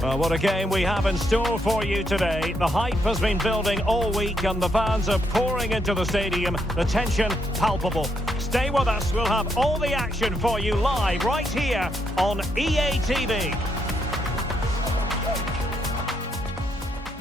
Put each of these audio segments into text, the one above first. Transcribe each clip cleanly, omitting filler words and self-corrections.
Well, what a game we have in store for you today. The hype has been building all week and the fans are pouring into the stadium. The tension palpable. Stay with us. We'll have all the action for you live right here on EA TV.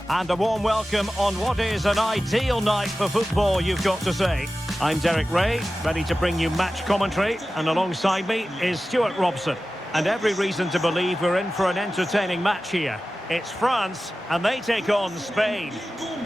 And a warm welcome on what is an ideal night for football, you've got to say. I'm Derek Ray, ready to bring you match commentary, and alongside me is Stuart Robson. And every reason to believe we're in for an entertaining match here. It's France, and they take on Spain.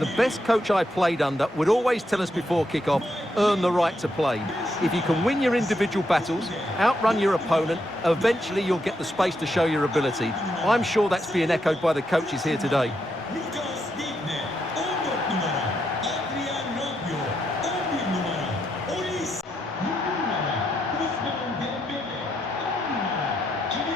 The best coach I played under would always tell us before kick-off, earn the right to play. If you can win your individual battles, outrun your opponent, eventually you'll get the space to show your ability. I'm sure that's being echoed by the coaches here today.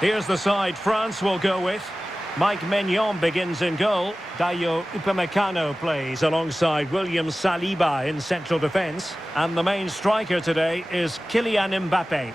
Here's the side France will go with. Mike Maignan begins in goal. Dayot Upamecano plays alongside William Saliba in central defence. And the main striker today is Kylian Mbappe.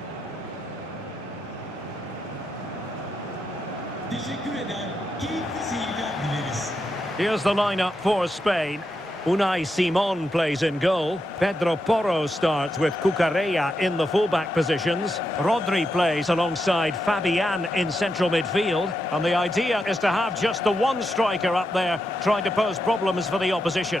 Here's the lineup for Spain. Unai Simon plays in goal. Pedro Porro starts with Cucurella in the fullback positions. Rodri plays alongside Fabian in central midfield. And the idea is to have just the one striker up there trying to pose problems for the opposition.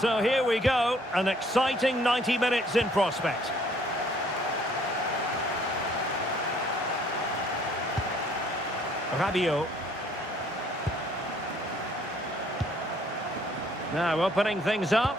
So here we go, an exciting 90 minutes in prospect. Rabiot. Now opening things up.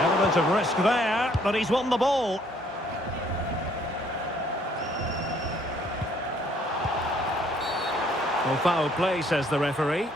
Element of risk there, but he's won the ball. Well, foul play, says the referee.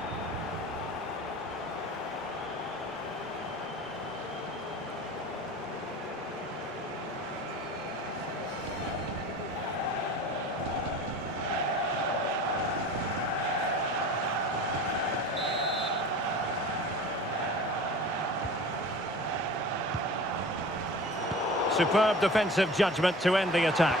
Superb defensive judgment to end the attack.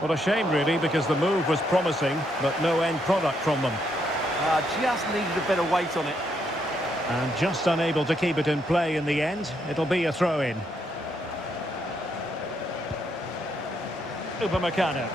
What a shame, really, because the move was promising, but no end product from them. Just needed a better weight on it. And just unable to keep it in play in the end. It'll be a throw-in. Upamecano.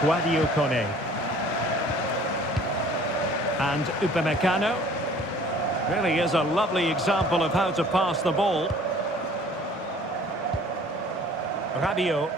Guadio Kone. And Upamecano. Really is a lovely example of how to pass the ball. Rabiot.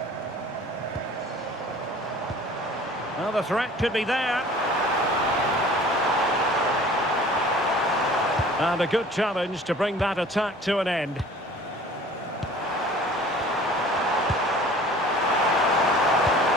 Well, the threat could be there. And a good challenge to bring that attack to an end.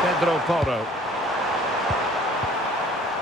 Pedro Porro.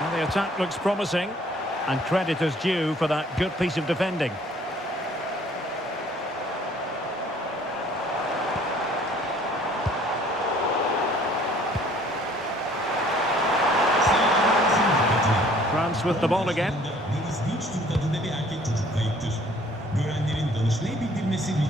Well, the attack looks promising, and credit is due for that good piece of defending. France with the ball again.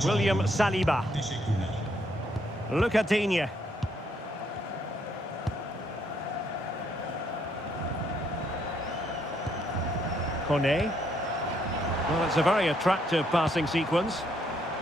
William Saliba. Luca Digne. Kone. Well, it's a very attractive passing sequence.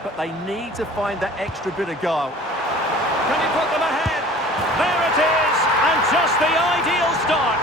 But they need to find that extra bit of guile. Can he put them ahead? There it is! And just the ideal start.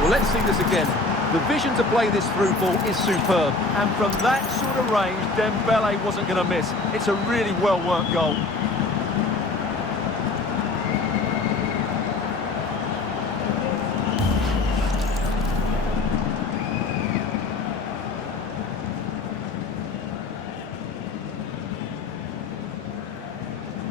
Well, let's see this again. The vision to play this through ball is superb. And from that sort of range, Dembele wasn't going to miss. It's a really well-worked goal.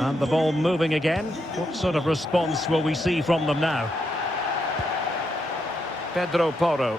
And the ball moving again. What sort of response will we see from them now? Pedro Porro.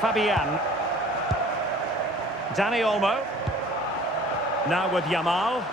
Fabian. Dani Olmo. Now with Yamal.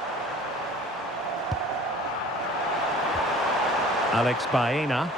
Alex Baena.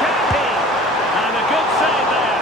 Can he? And a good save there.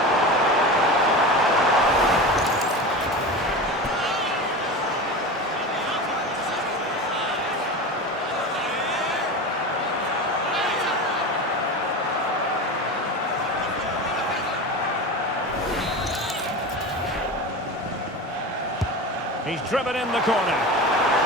He's driven in the corner.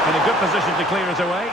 In a good position to clear it away.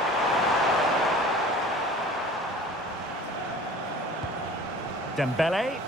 Dembele.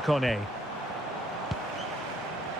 Kone.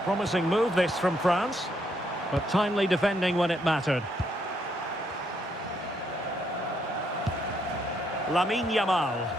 Promising move this from France, but timely defending when it mattered. Lamine Yamal.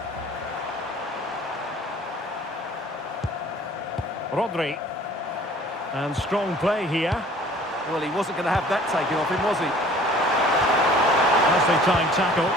Rodri. And strong play here. Well, he wasn't going to have that taken off him, was he? As they try and tackle.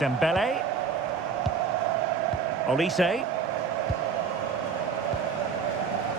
Dembele. Olise.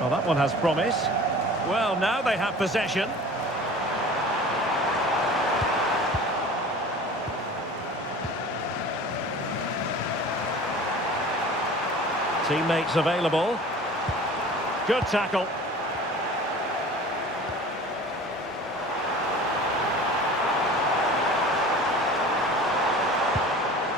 Well, that one has promise. Well, now they have possession. Teammates available. Good tackle.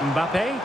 Mbappe.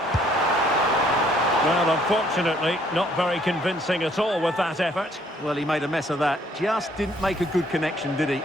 Well, unfortunately, not very convincing at all with that effort. Well, he made a mess of that. Just didn't make a good connection, did he?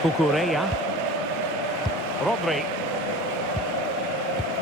Cucurella. Rodri.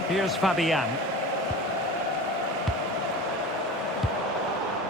Here's Fabian.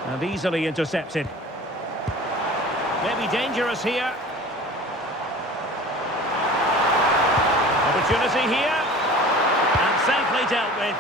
And easily intercepted. Maybe dangerous here. Opportunity here. And safely dealt with.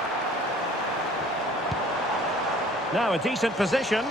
Now a decent position.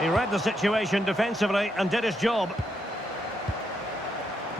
He read the situation defensively and did his job.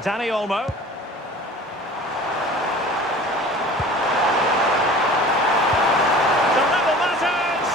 Dani Olmo. The level matters!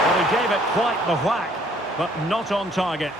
Well, he gave it quite the whack, but not on target.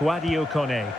Kone.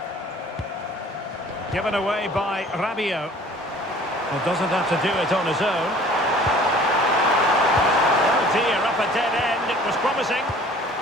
Given away by Rabiot. Well, doesn't have to do it on his own. Oh dear, up a dead end. It was promising.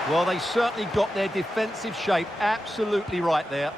Well, they certainly got their defensive shape absolutely right there.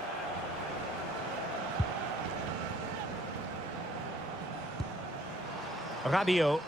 Rabiot.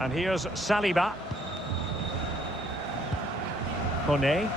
And here's Saliba. Kone.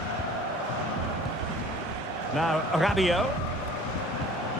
Now Rabiot.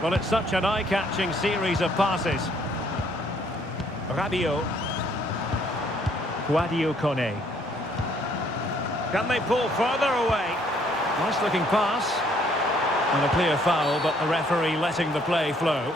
Well, it's such an eye-catching series of passes. Rabiot. Guadio Kone. Can they pull further away? Nice looking pass. And a clear foul, but the referee letting the play flow.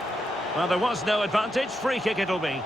Well, there was no advantage. Free kick it'll be.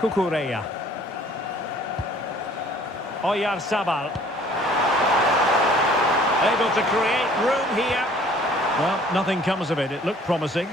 Cucurella. Oyarzabal. Able to create room here. Well, nothing comes of it. It looked promising.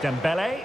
Dembele.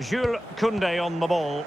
Jules Koundé on the ball.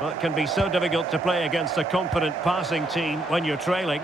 Well, it can be so difficult to play against a confident passing team when you're trailing.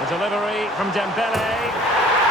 The delivery from Dembele.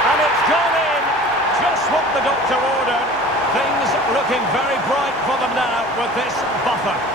And it's gone in, just what the doctor ordered. Things looking very bright for them now with this buffer.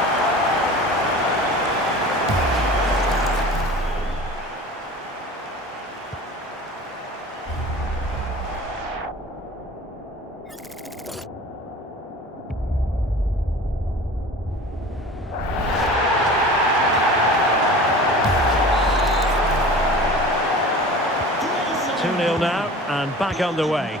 Now, and back underway.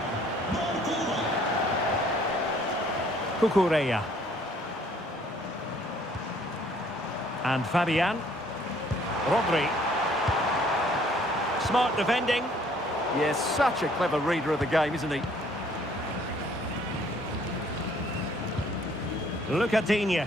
Cucurella. And Fabian. Rodri. Smart defending. Yes, such a clever reader of the game, isn't he? Lucadinha.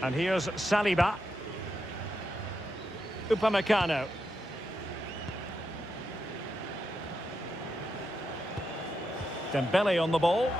And here's Saliba. Upamecano. Dembele on the ball.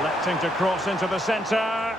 Electing to cross into the centre.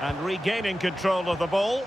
And regaining control of the ball.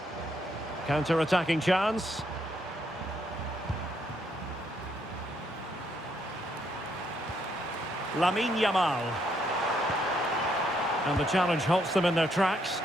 Counter-attacking chance. Lamine Yamal. And the challenge halts them in their tracks.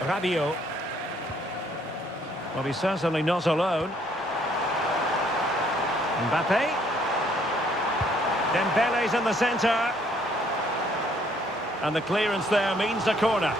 Rabiot. Well, he's certainly not alone. Mbappe. Dembele's in the centre. And the clearance there means a corner.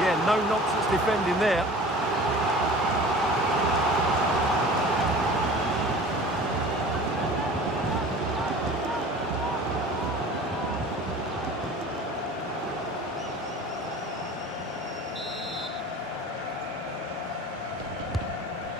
Yeah, no nonsense defending there.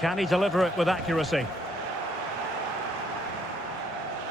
Can he deliver it with accuracy?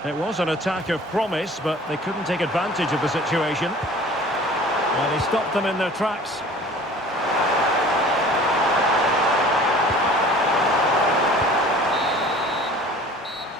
It was an attack of promise, but they couldn't take advantage of the situation. Well, he stopped them in their tracks.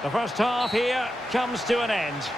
The first half here comes to an end.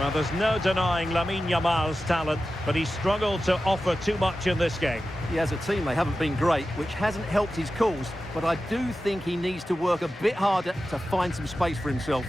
Well, there's no denying Lamine Yamal's talent, but he struggled to offer too much in this game. Yeah, as a team, they haven't been great, which hasn't helped his cause, but I do think he needs to work a bit harder to find some space for himself.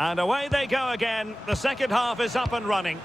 And away they go again. The second half is up and running.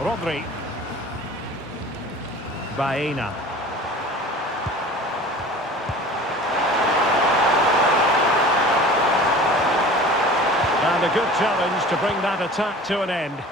Rodri. Baena. And a good challenge to bring that attack to an end.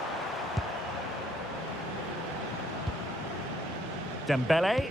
Dembele.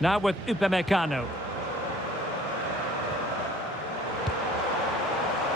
Now with Upamecano.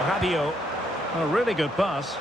Rabiot. A really good pass.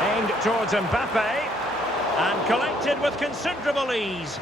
Aimed towards Mbappe. And collected with considerable ease.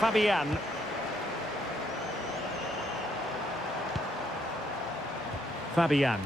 Fabian. Fabian.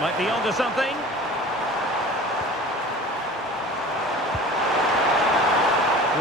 Might be onto something.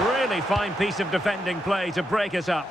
Really fine piece of defending play to break us up.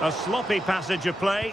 A sloppy passage of play.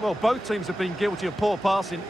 Well, both teams have been guilty of poor passing.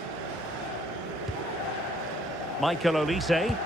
Michael Olise.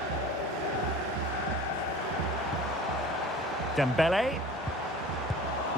Dembele.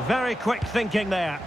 Very quick thinking there.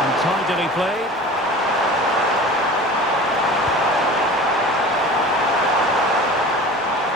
And tidily played.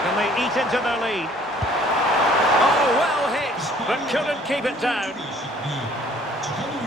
Can they eat into their lead? Oh, well hit, but couldn't keep it down.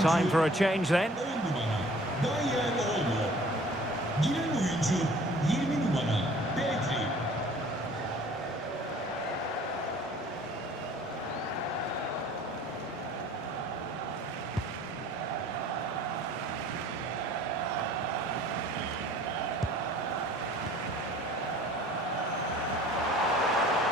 Time for a change then.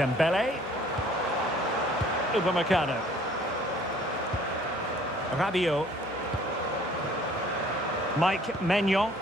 Dembele. Upamecano. Rabiot. Mike Maignan.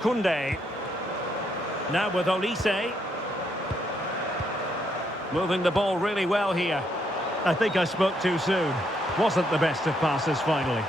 Koundé. Now with Olise. Moving the ball really well here. I think I spoke too soon. Wasn't the best of passes finally.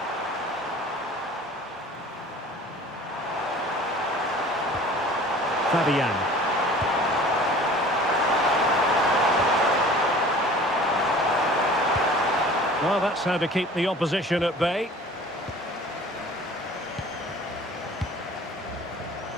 Fabian. Well, that's how to keep the opposition at bay.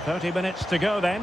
30 minutes to go then.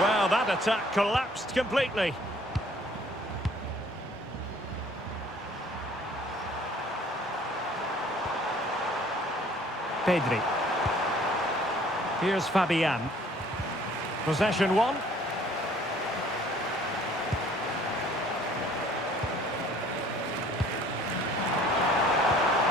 Well, that attack collapsed completely. Pedri. Here's Fabian. Possession one.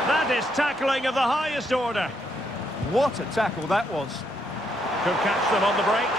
That is tackling of the highest order. What a tackle that was. Could catch them on the break.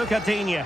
Lucadinha.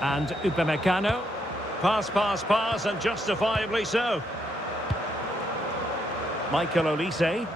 And Upamecano. Pass, pass, pass, and justifiably so. Michael Olise.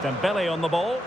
Dembele on the ball.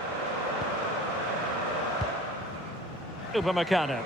Upamecano.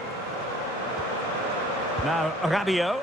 Now Rabiot.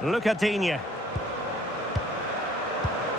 Lucadinha.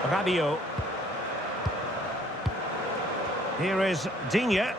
Rabiot. Here is Digne.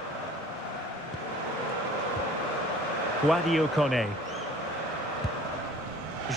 Guadio Kone.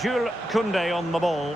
Jules Koundé on the ball.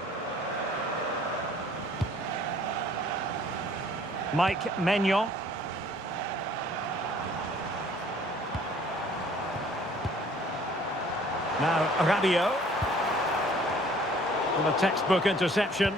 Mike Maignan. Now Rabiot. Well, a textbook interception.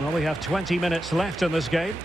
Well, we have 20 minutes left in this game.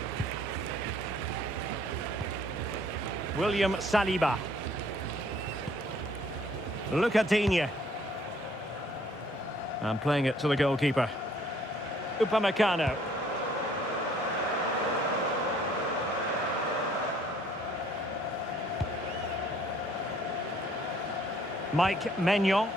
William Saliba. Lucadinha. And playing it to the goalkeeper. Upamecano. Mike Maignan.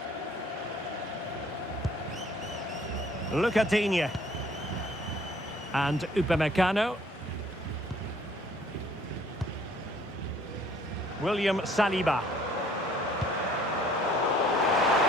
Lucadinha. And Upamecano. William Saliba.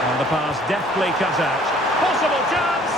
And the pass deftly cut out. Possible chance!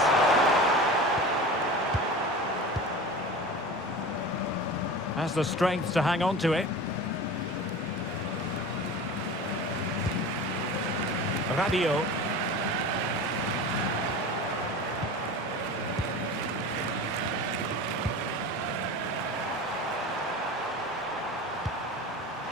Has the strength to hang on to it. Rabiot.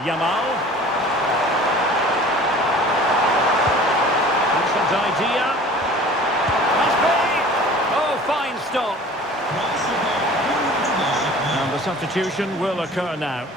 Yamal. Decent idea. Must be. Oh, fine stop. And the substitution will occur now.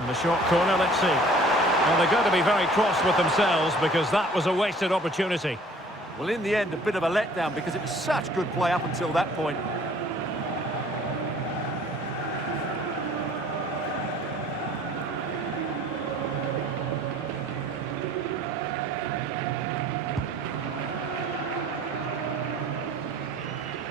And a short corner, let's see. Well, they're going to be very cross with themselves because that was a wasted opportunity. Well, in the end, a bit of a letdown because it was such good play up until that point.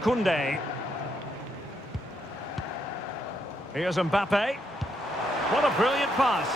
Koundé. Here's Mbappe. What a brilliant pass.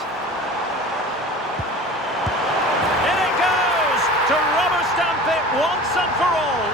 In it goes to rubber stamp it once and for all.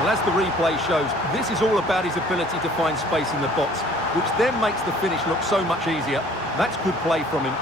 Well, as the replay shows, this is all about his ability to find space in the box, which then makes the finish look so much easier. That's good play from him.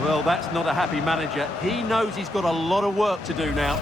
Well, that's not a happy manager. He knows he's got a lot of work to do now.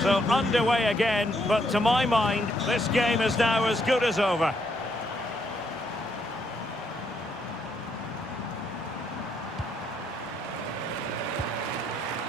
So underway again, but to my mind, this game is now as good as over.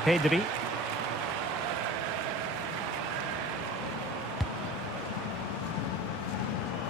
Pedri.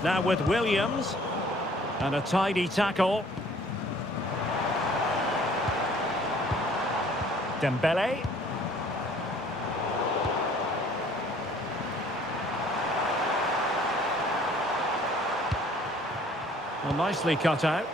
Now with Williams. And a tidy tackle. Dembele. Well, nicely cut out.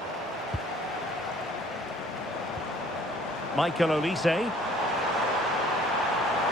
Michael Olise.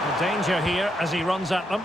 The danger here as he runs at them.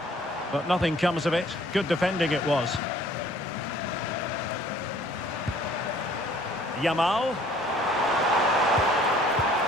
But nothing comes of it. Good defending it was. Yamal.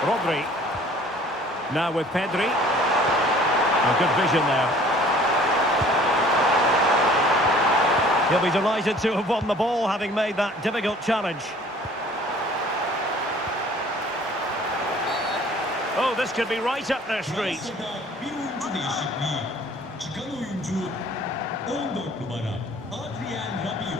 Rodri. Now with Pedri. A good vision there. He'll be delighted to have won the ball, having made that difficult challenge. Oh, this could be right up their street.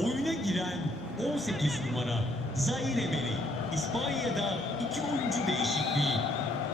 Oyuna giren 18 numara Zaire Emery, İspanya'da 2 oyuncu değişikliği.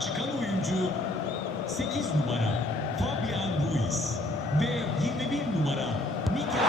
Çıkan oyuncu 8 numara Fabian Ruiz ve 21 numara Mikel.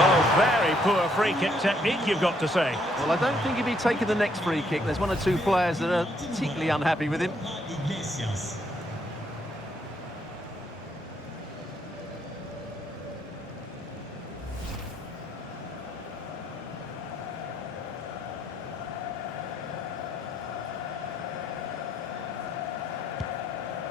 Oh, very poor free kick technique, you've got to say. Well, I don't think he'll be taking the next free kick. There's one or two players that are particularly unhappy with him.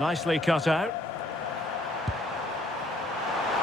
Nicely cut out.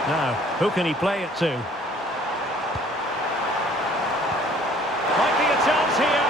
Now, who can he play it to? Might be a chance here.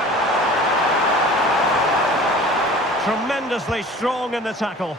Tremendously strong in the tackle.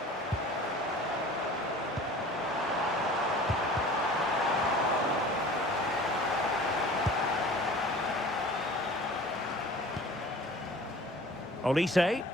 Olise.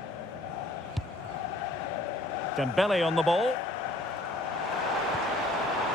Dembele on the ball.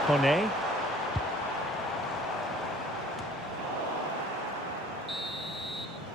Koné.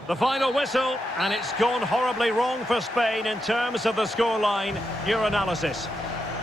The final whistle, and it's gone horribly wrong for Spain in terms of the scoreline. Your analysis.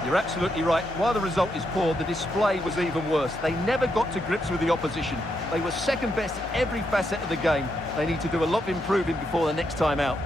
You're absolutely right. While the result is poor, the display was even worse. They never got to grips with the opposition. They were second best in every facet of the game. They need to do a lot of improving before the next time out.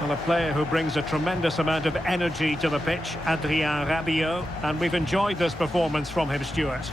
Well, a player who brings a tremendous amount of energy to the pitch, Adrien Rabiot, and we've enjoyed this performance from him, Stuart.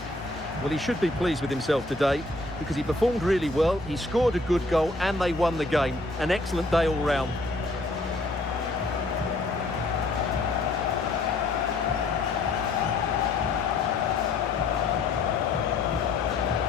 Well, he should be pleased with himself today because he performed really well, he scored a good goal and they won the game. An excellent day all round.